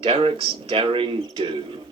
Derrick's Daring Do.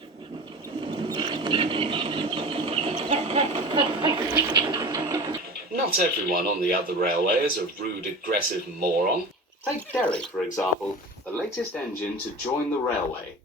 Not everyone on the other railway is a rude, aggressive moron. Take Derrick, for example, the latest engine to join the railway.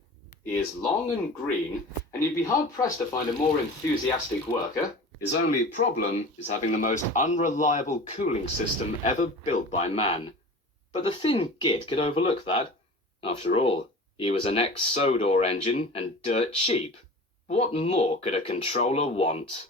He is long and green, and you'd be hard-pressed to find a more enthusiastic worker. His only problem is having the most unreliable cooling system ever built by man. But the thin git could overlook that. After all, he was an ex-Sodor engine and dirt cheap. What more could a controller want?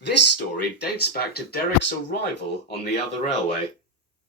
This story dates back to Derrick's arrival on the other railway.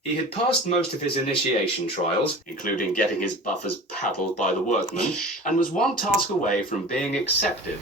He had passed most of his initiation trials, including getting his buffers paddled by the workmen, and was one task away from being accepted.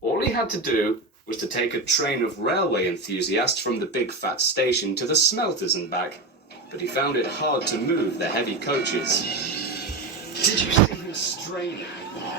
All he had to do was to take a train of railway enthusiasts from the big fat station to the smelters and back, but he found it hard to move the heavy coaches. "Did you see him straining?"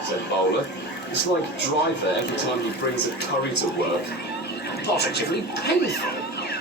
said Bowler. "It's like Driver every time he brings a curry to work." "Positively painful,"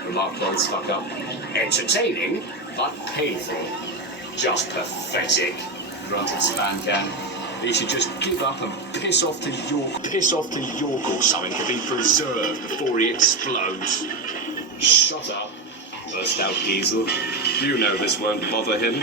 remarked Lord Stuck-Up. "Entertaining, but painful." "Just pathetic," grunted Spancan. "He should just give up and piss off to York or something to be preserved before he explodes." "Shut up," burst out Diesel. "You know this won't bother him.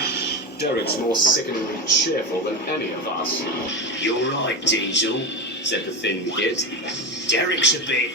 Derrick's more sickeningly cheerful than any of us." "You're right, Diesel," said the thin git. "Derrick's a bit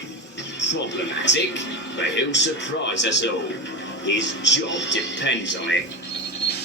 problematic, but he'll surprise us all. His job depends on it."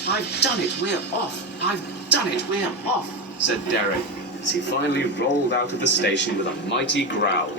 "I've done it, we're off! I've done it, we're off!" said Derrick, as he finally rolled out of the station with a mighty growl.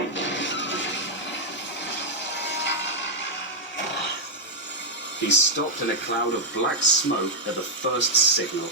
He stopped in a cloud of black smoke at the first signal.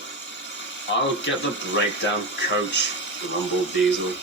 "I'll get the breakdown coach," grumbled Diesel.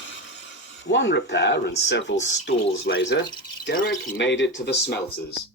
One repair and several stalls later, Derrick made it to the smelters.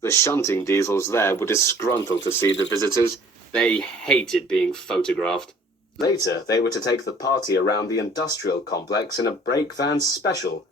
The shunting diesels there were disgruntled to see the visitors. They hated being photographed. Later, they were to take the party around the industrial complex in a brake van special,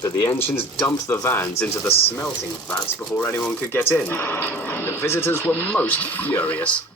but the engines dumped the vans into the smelting vats before anyone could get in. The visitors were most furious,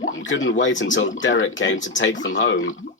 and couldn't wait until Derrick came to take them home.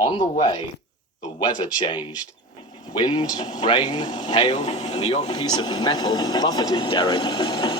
On the way, the weather changed. Wind, rain, hail, and the odd piece of metal buffeted Derrick.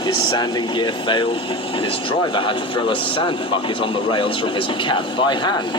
His sanding gear failed, and his driver had to throw a sand bucket on the rails from his cab by hand.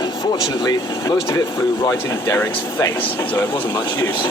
Unfortunately, most of it flew right in Derrick's face, so it wasn't much use.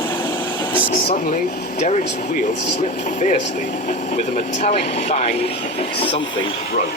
Suddenly, Derrick's wheels slipped fiercely. With a metallic bang, something broke.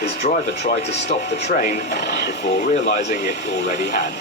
His driver tried to stop the train before realizing it already had.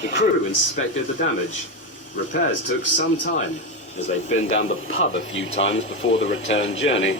The crew inspected the damage. Repairs took some time, as they'd been down the pub a few times before the return journey.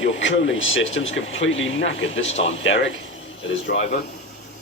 "Your cooling system's completely knackered this time, Derrick," said his driver.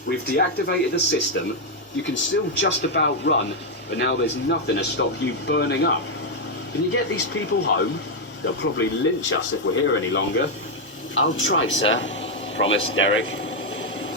"We've deactivated the system. You can still just about run, but now there's nothing to stop you burning up. Can you get these people home? They'll probably lynch us if we're here any longer." "I'll try, sir," promised Derrick.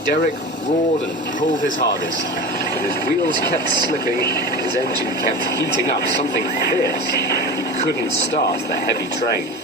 Derrick roared and pulled his hardest, but his wheels kept slipping, his engine kept heating up something fierce. He couldn't start the heavy train.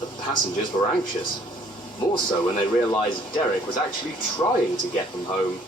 The passengers were anxious, more so when they realized Derrick was actually trying to get them home.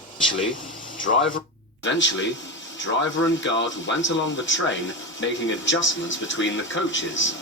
Eventually, driver and guard went along the train, making adjustments between the coaches.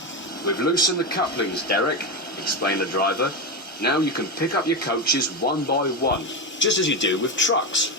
"We've loosened the couplings, Derrick," explained the driver. "Now you can pick up your coaches one by one, just as you do with trucks."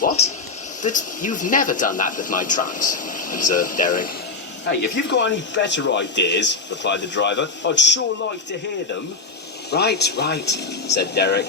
"What? But you've never done that with my trucks," observed Derrick. "Hey, if you've got any better ideas," replied the driver, "I'd sure like to hear them." Right, said Derrick.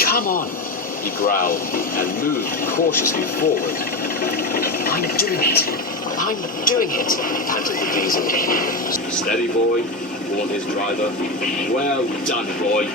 "Come on," he growled, and moved cautiously forward. I'm doing it, panted the Diesel. "Steady, boy," warned his driver. "Well done, boy.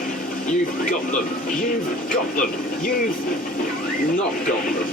You've got them. You've not got them.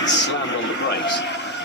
He slammed on the brakes.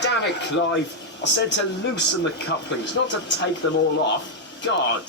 "Damn it, Clive. I said to loosen the couplings, not to take them all off. God."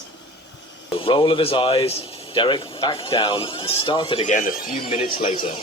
The roll of his eyes, Derrick backed down and started again a few minutes later.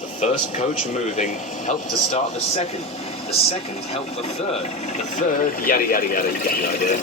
The first coach moving helped to start the second, The second helped the third. The third, yada yada yada, you get the idea.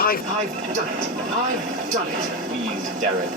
I've done it. I've done it, wheezed Derek.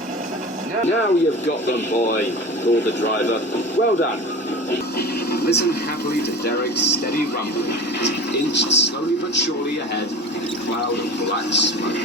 Now you've got them, boy, called the driver. Well done. Listen happily to Derek's steady rumbling as he inched slowly but surely ahead in a cloud of black smoke.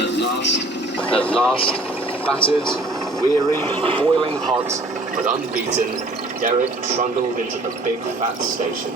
At last, battered, weary, boiling hot, but unbeaten, Derek trundled into the big fat station.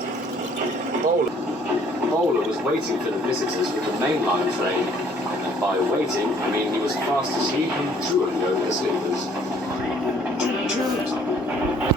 Bowler was waiting for the visitors with the mainline train. And by waiting, I mean he was fast asleep and drooling over the sleepers.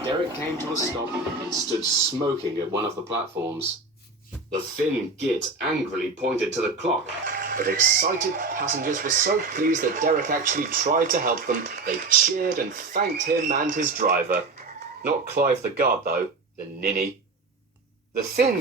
Derek came to a stop and stood smoking at one of the platforms. The thin git angrily pointed to the clock, but excited passengers were so pleased that Derek actually tried to help them, they cheered and thanked him and his driver. Not Clive the guard, though, the ninny. The thin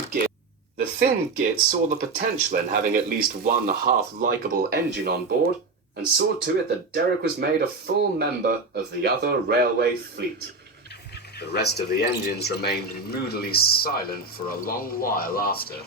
git saw the potential in having at least one half-likeable engine on board, and saw to it that Derek was made a full member of the other railway fleet. The rest of the engines remained moodily silent for a long while after.